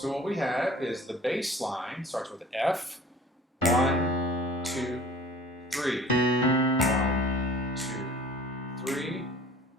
So what we have is the bass line starts with F, 1, 2, 3. 1, 2, 3.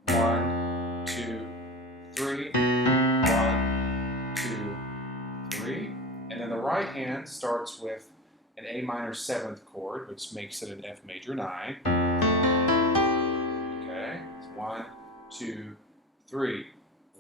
1, 2, 3. 1, 2, 3. And then the right hand starts with an A minor 7th chord, which makes it an F major 9. Okay, it's 1, 2, 3.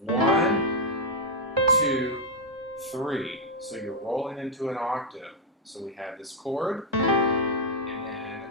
1, 2, 3. So you're rolling into an octave. So we have this chord, and then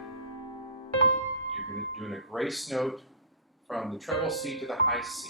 you're doing a grace note from the treble C to the high C.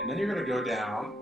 And then you're going to go down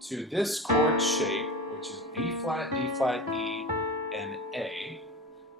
to this chord shape, which is B flat, D flat, E, and A.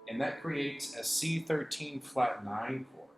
And that creates a C13 flat 9 chord.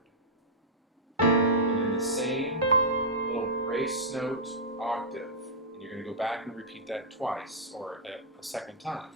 And then the same little grace note octave. And you're going to go back and repeat that twice, or a second time.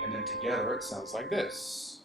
And then together it sounds like this.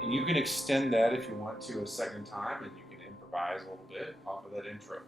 And you can extend that if you want to a second time, and you can improvise a little bit off of that intro.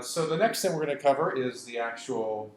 So the next thing we're going to cover is the actual,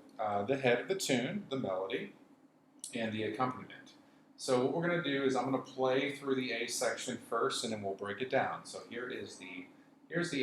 the head of the tune, the melody, and the accompaniment. So what we're going to do is I'm going to play through the A section first, and then we'll break it down. So here's the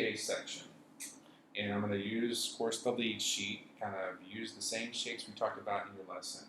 A section. And I'm going to use, of course, the lead sheet, kind of use the same shapes we talked about in your lesson.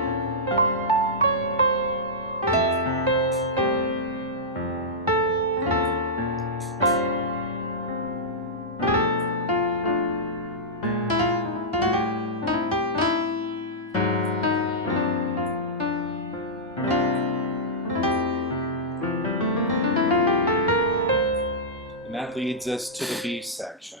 And that leads us to the B section.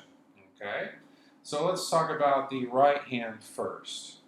Okay? So let's talk about the right hand first.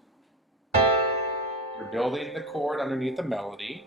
You're building the chord underneath the melody.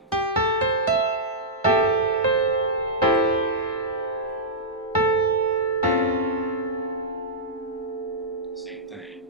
Same thing.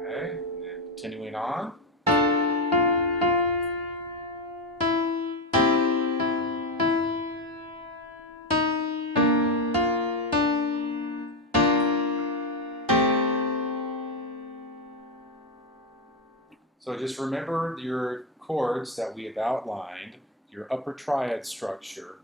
Okay, and then continuing on. So just remember your chords that we have outlined, your upper triad structure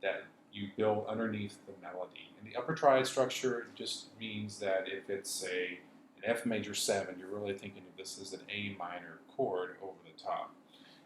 that you build underneath the melody. And the upper triad structure just means that if it's an F major 7, you're really thinking of this as an A minor chord over the top.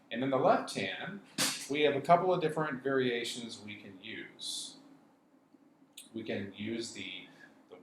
And in the left hand, we have a couple of different variations we can use. We can use the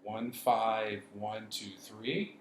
1, 5, 1, 2, 3.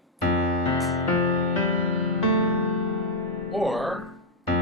Or you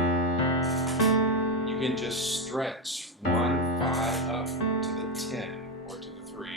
can just stretch 1, 5 up to the 10 or to the 3.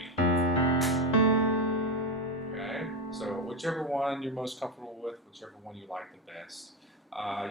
Okay, so whichever one you're most comfortable with, whichever one you like the best.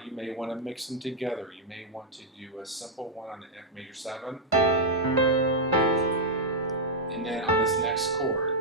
You may want to mix them together. You may want to do a simple one on the F major 7. And then on this next chord,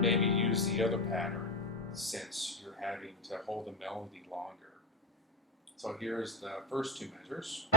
maybe use the other pattern, since you're having to hold the melody longer. So here's the first two measures.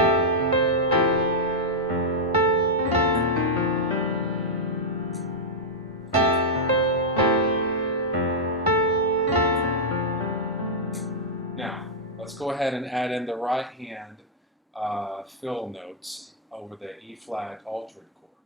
Now, let's go ahead and add in the right hand fill notes over the E flat altered chord.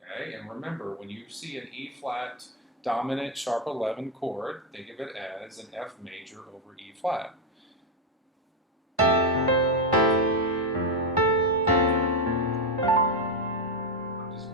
Okay, and remember, when you see an E flat dominant sharp 11 chord, think of it as an F major over E flat.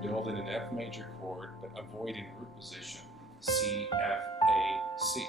building an F major chord but avoiding root position C, F, A, C.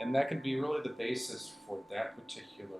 And that can be really the basis for that particular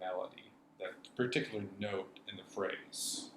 melody, that particular note in the phrase.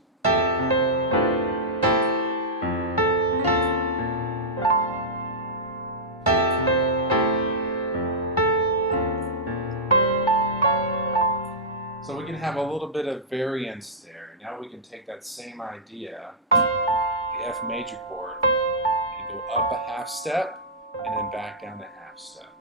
So we can have a little bit of variance there. Now we can take that same idea, the F major chord, and go up a half step and then back down a half step.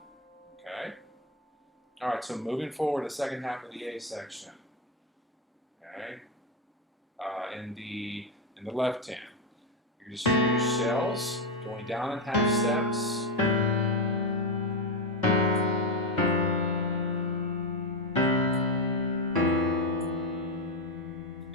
Okay? All right, so moving forward, the second half of the A section. Okay? In the left hand, you're just going to use shells, going down in half steps.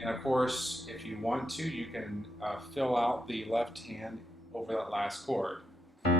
And of course, if you want to, you can fill out the left hand over that last chord. Okay?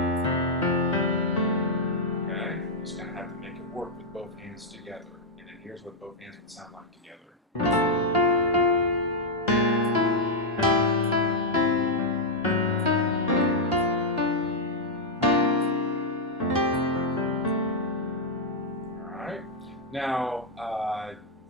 Just kind of have to make it work with both hands together. And then here's what both hands would sound like together. Now,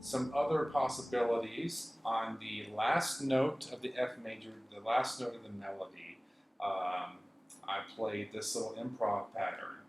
some other possibilities on the last note of the F major, the last note of the melody, I played this little improv pattern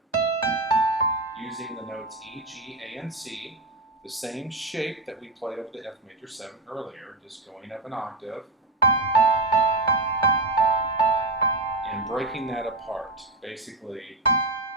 using the notes E, G, A, and C, the same shape that we played over the F major 7 earlier, just going up an octave, and breaking that apart, basically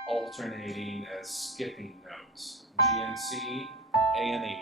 alternating as skipping notes. G and C, A and E.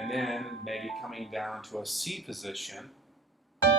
And then maybe coming down to a C position, doing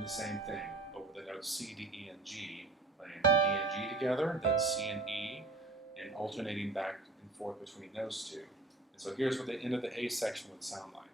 the same thing over the notes C, D, E, and G, playing D and G together, then C and E, and alternating back and forth between those two. And so here's what the end of the A section would sound like.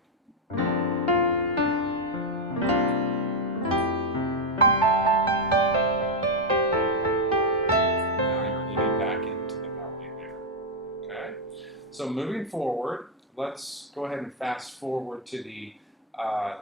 So moving forward, let's go ahead and fast forward to the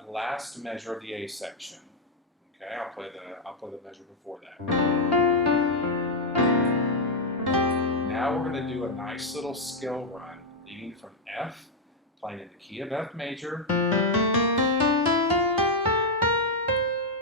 last measure of the A section. Okay, I'll play the measure before that. Now we're going to do a nice little scale run, leading from F, playing in the key of F major,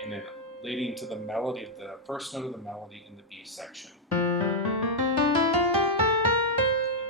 and then leading to the melody of the first note of the melody in the B section. And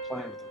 playing with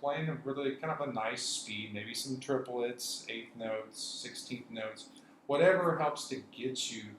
playing a really kind of a nice speed, maybe some triplets, 8th notes, 16th notes, whatever helps to get you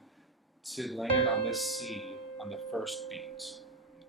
to land on this C on the first beat.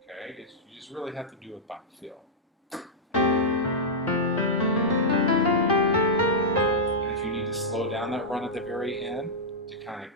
Okay, you just really have to do it by feel. And if you need to slow down that run at the very end to kind of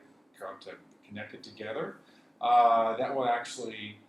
connect it together, that will actually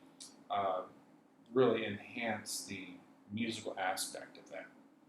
really enhance the musical aspect of that.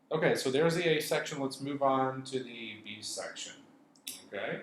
Okay, so there's the A section. Let's move on to the B section. Okay,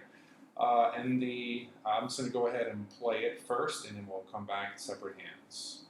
I'm just going to go ahead and play it first, and then we'll come back in separate hands.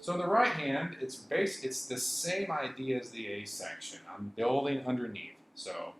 So in the right hand, it's the same idea as the A section. I'm building underneath. So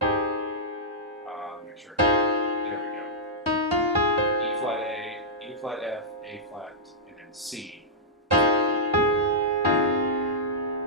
make sure. There we go. E flat A, E flat F, A flat, and then C.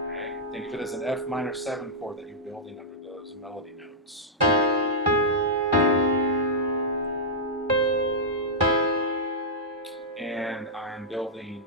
Okay. Think of it as an F minor 7 chord that you're building under those melody notes. And I'm building,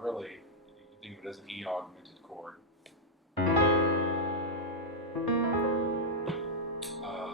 really, you can think of it as an E augmented chord.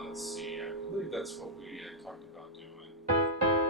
Let's see, I believe that's what we had talked about doing.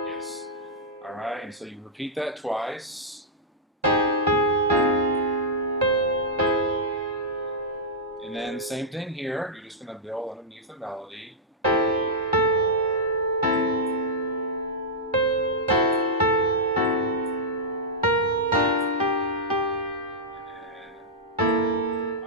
Yes. All right, and so you repeat that twice. And And then same thing here, you're just going to build underneath the melody. And then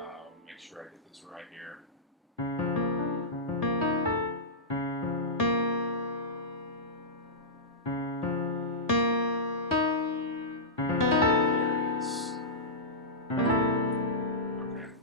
make sure I get this right here.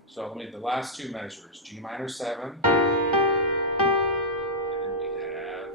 So the last two measures, G minor 7, and then we have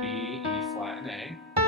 B, E flat, and A. I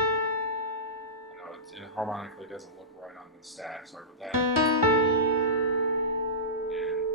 know it harmonically doesn't look right on the stack, sorry about that.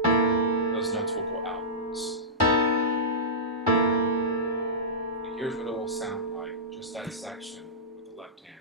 And those notes will go outwards. And here's what it will sound like, just that section with the left hand.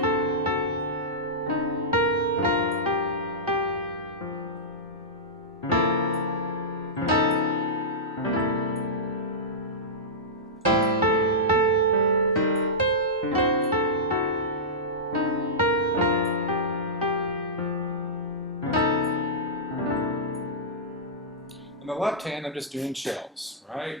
In the left hand, I'm just doing shells, right?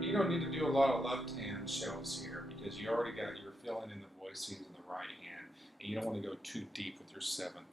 You don't need to do a lot of left hand shells here because you already got your filling in the voicings in the right hand, and you don't want to go too deep with your seventh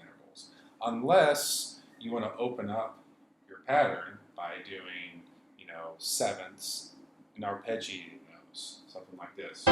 intervals, unless you want to open up your pattern by doing, sevenths and arpeggiating those, something like this.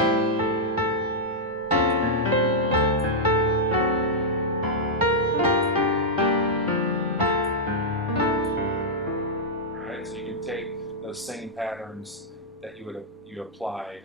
Alright, so you can take those same patterns that you applied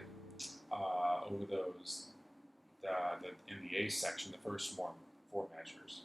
over those in the A section, the first four measures.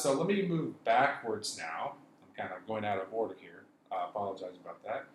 So let me move backwards now. I'm kind of going out of order here. I apologize about that.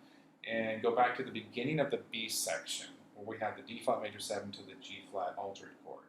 And go back to the beginning of the B section, where we have the D flat major 7 to the G flat altered chord.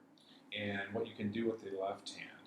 And what you can do with the left hand.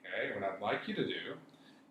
Okay, what I'd like you to do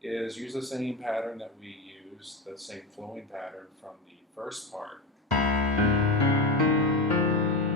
is use the same pattern that we used, the same flowing pattern from the first part.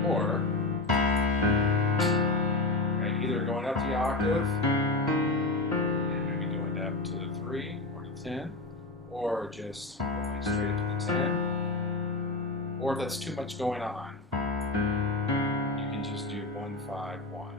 Or, okay, either going up the octave, and maybe going up to the 3 or to 10, or just going straight to the 10. Or if that's too much going on, you can just do 1, 5, 1.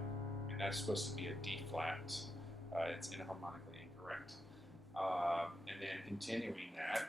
And that's supposed to be a D flat. It's inharmonically incorrect. And then continuing that.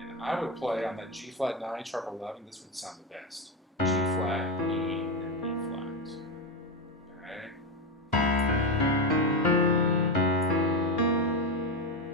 And I would play on that G flat 9, sharp 11. This would sound the best. G flat, E, and B flat. Okay.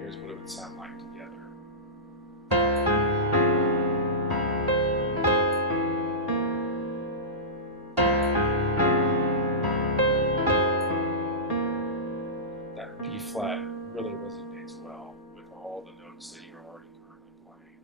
Here's what it would sound like together. B flat really resonates well with all the notes that you're already currently playing.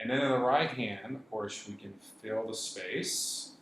And then in the right hand, of course, we can fill the space.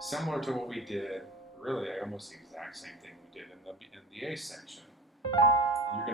Similar to what we did, really almost the exact same thing we did in the A section. And you're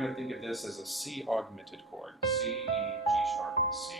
gonna think of this as a C augmented chord. C, E, G sharp, and C.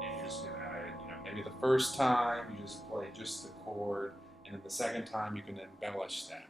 And you're just gonna, maybe the first time you just play just the chord, and then the second time you can embellish that.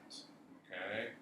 Okay?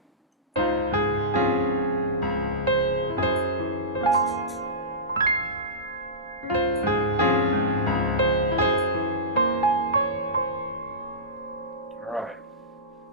Alright.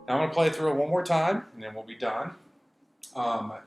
Now I'm going to play through it one more time, and then we'll be done.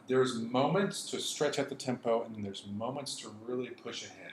There's moments to stretch out the tempo, and then there's moments to really push ahead.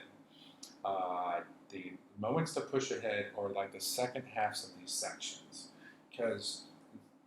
The moments to push ahead are like the second halves of these sections, because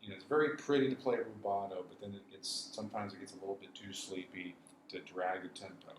it's very pretty to play rubato, but then sometimes it gets a little bit too sleepy to drag the tempo.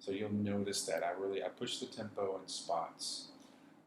So you'll notice that I push the tempo in spots.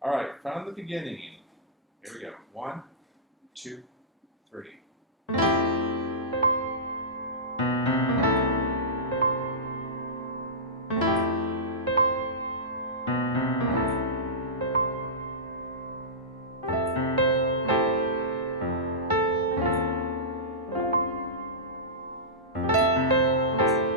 All right, from the beginning. Here we go. 1, 2, 3.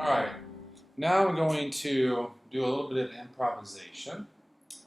All right, now I'm going to do a little bit of improvisation.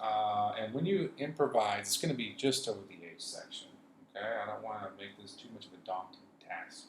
And when you improvise, it's going to be just over the A section. Okay, I don't want to make this too much of a daunting task.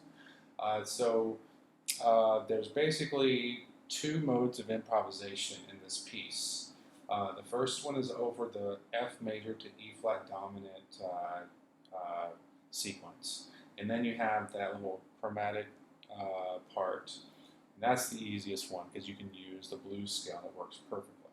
There's basically two modes of improvisation in this piece. The first one is over the F major to E flat dominant sequence. And then you have that little chromatic part. And that's the easiest one because you can use the blues scale. It works perfectly.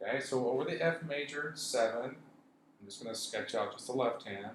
Okay, so over the F major 7, I'm just going to sketch out just the left hand.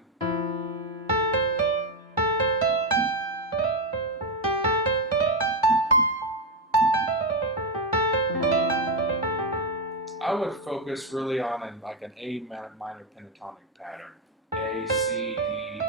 I would focus really on an A minor pentatonic pattern. A, C, D, E, G,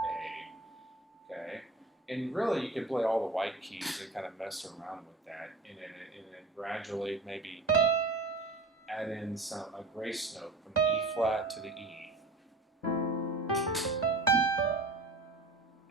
A. Okay? And really you can play all the white keys and kind of mess around with that and then gradually maybe add in a grace note from E flat to the E.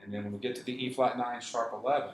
And then when we get to the E flat 9 sharp 11,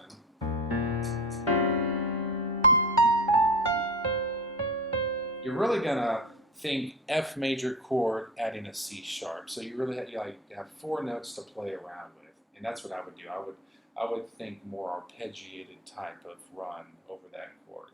you're really gonna think F major chord adding a C sharp. So you really have 4 notes to play around with, and that's what I would do. I would think more arpeggiated type of run over that chord.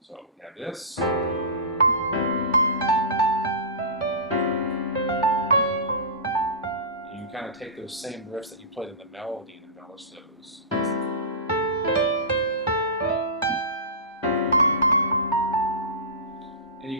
So we have this. You can kind of take those same riffs that you played in the melody and embellish those. And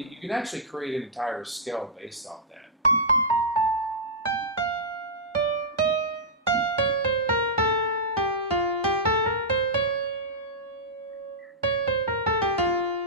you can actually create an entire scale based off that.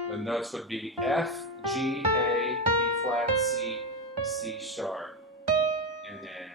The notes would be F, G, A, B flat, C, C sharp, and then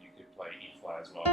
you could play E flat as well.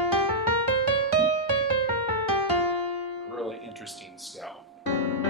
Really interesting scale. And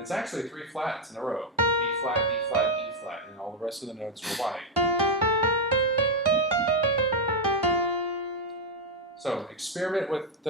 it's actually 3 flats in a row. B flat, D flat, E flat, and all the rest of the notes are white. So experiment with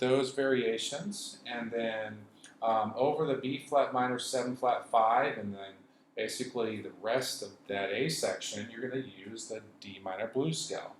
those variations, and then over the B flat minor 7 flat 5, and then basically the rest of that A section, you're going to use the D minor blues scale.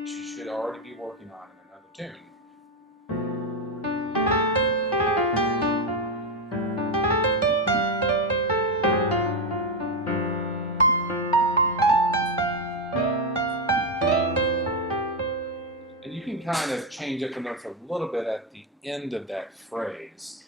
Which you should already be working on in another tune. Kind of change up the notes a little bit at the end of that phrase.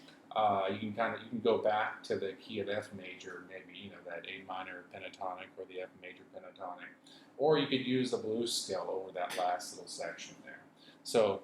You can go back to the key of F major, maybe that A minor pentatonic or the F major pentatonic, or you could use the blues scale over that last little section there. So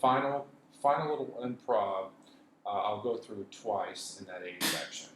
final little improv. I'll go through twice in that A section.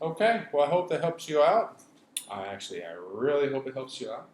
Okay, well, I hope that helps you out. I really hope it helps you out.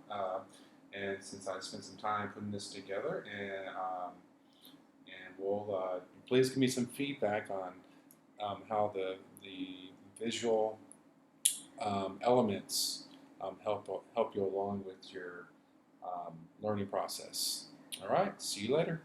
And since I spent some time putting this together, and we'll please give me some feedback on how the visual elements help you along with your learning process. All right, see you later.